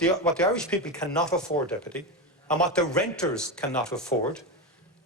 What the Irish people cannot afford, Deputy, and what the renters cannot afford,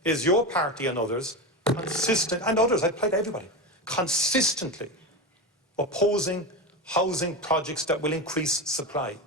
is your party and others, and others, I apply to everybody, consistently opposing housing projects that will increase supply.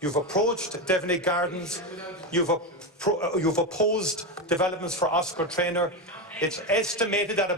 You've approached Devonay Gardens, you've opposed developments for Oscar Traynor. It's estimated that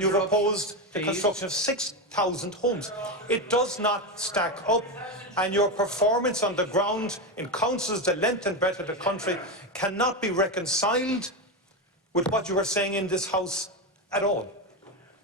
you've opposed the construction of 6,000 homes. It does not stack up, and your performance on the ground in councils the length and breadth of the country cannot be reconciled with what you are saying in this House at all.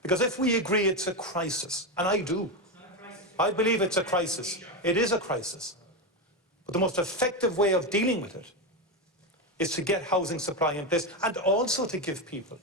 Because if we agree it's a crisis, and I do, I believe it's a crisis, it is a crisis, but the most effective way of dealing with it is to get housing supply in place, and also to give people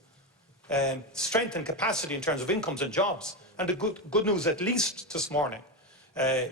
strength and capacity in terms of incomes and jobs. And the good news, at least this morning,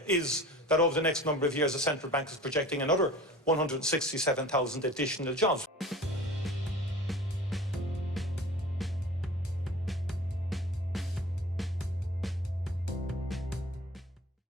is that over the next number of years the central bank is projecting another 167,000 additional jobs.